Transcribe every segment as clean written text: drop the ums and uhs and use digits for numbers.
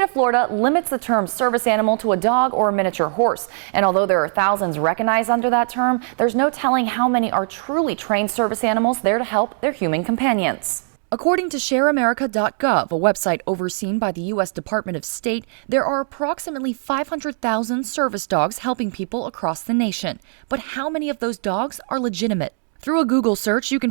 state of Florida limits the term service animal to a dog or a miniature horse. And although there are thousands recognized under that term, there's no telling how many are truly trained service animals there to help their human companions. According to ShareAmerica.gov, a website overseen by the U.S. Department of State, there are approximately 500,000 service dogs helping people across the nation. But how many of those dogs are legitimate? Through a Google search, you can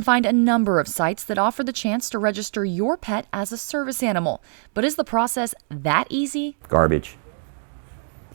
find a number of sites that offer the chance to register your pet as a service animal. But is the process that easy? Garbage.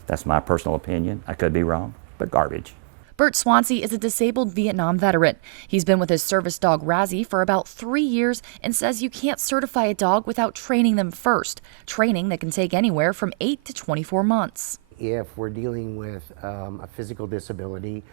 That's my personal opinion. I could be wrong, but garbage. Bert Swansea is a disabled Vietnam veteran. He's been with his service dog Razzie for about 3 years and says you can't certify a dog without training them first. Training that can take anywhere from 8 to 24 months. If we're dealing with a physical disability,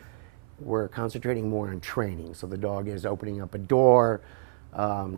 we're concentrating more on training. So the dog is opening up a door,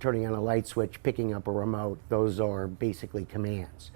turning on a light switch, picking up a remote. Those are basically commands.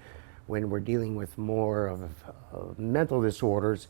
When we're dealing with more of mental disorders,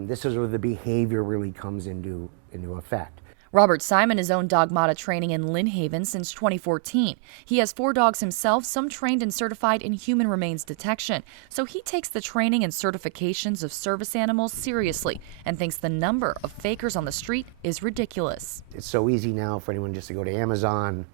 this is where the behavior really comes into effect. Robert Simon has owned Dogmata training in Lynn Haven since 2014. He has 4 dogs himself, some trained and certified in human remains detection. So he takes the training and certifications of service animals seriously and thinks the number of fakers on the street is ridiculous. It's so easy now for anyone just to go to Amazon,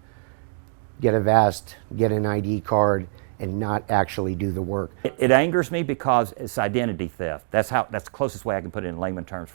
get a vest, get an ID card, and not actually do the work. It angers me because it's identity theft. That's the closest way I can put it in layman terms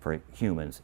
for humans.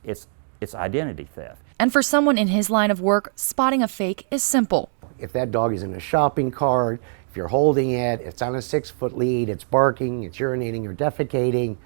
It's identity theft. And for someone in his line of work, spotting a fake is simple. If that dog is in a shopping cart, if you're holding it, it's on a 6-foot lead, it's barking, it's urinating or defecating,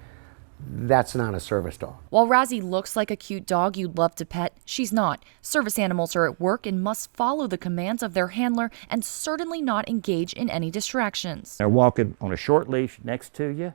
that's not a service dog. While Razzie looks like a cute dog you'd love to pet, she's not. Service animals are at work and must follow the commands of their handler and certainly not engage in any distractions. They're walking on a short leash next to you,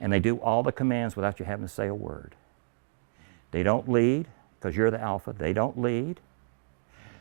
and they do all the commands without you having to say a word. They don't lead, because you're the alpha. They don't lead.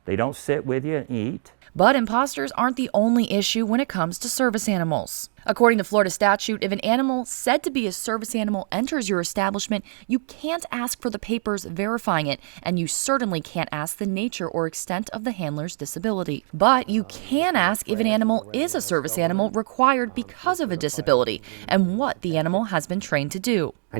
They don't sit with you and eat. But imposters aren't the only issue when it comes to service animals. According to Florida statute, if an animal said to be a service animal enters your establishment, you can't ask for the papers verifying it, and you certainly can't ask the nature or extent of the handler's disability. But you can ask if an animal is a service animal required because of a disability, and what the animal has been trained to do. I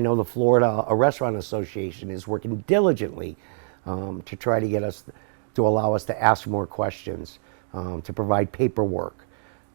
know the Florida Restaurant Association is working diligently to try to get us to allow us to ask more questions, to provide paperwork,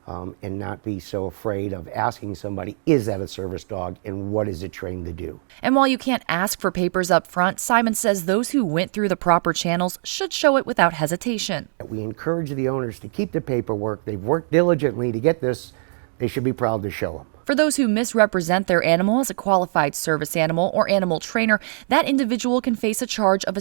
and not be so afraid of asking somebody, is that a service dog and what is it trained to do? And while you can't ask for papers up front, Simon says those who went through the proper channels should show it without hesitation. We encourage the owners to keep the paperwork. They've worked diligently to get this. They should be proud to show them. For those who misrepresent their animal as a qualified service animal or animal trainer, that individual can face a charge of a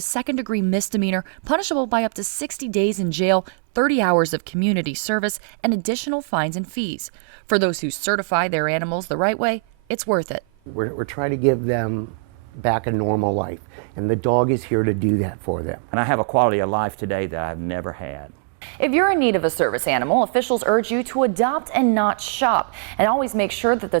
second-degree misdemeanor, punishable by up to 60 days in jail, 30 hours of community service, and additional fines and fees. For those who certify their animals the right way, it's worth it. We're trying to give them back a normal life, and the dog is here to do that for them. And I have a quality of life today that I've never had. If you're in need of a service animal, officials urge you to adopt and not shop. And always make sure that the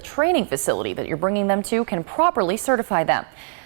training facility that you're bringing them to can properly certify them.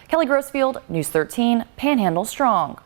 Kelly Grossfield, News 13, Panhandle Strong.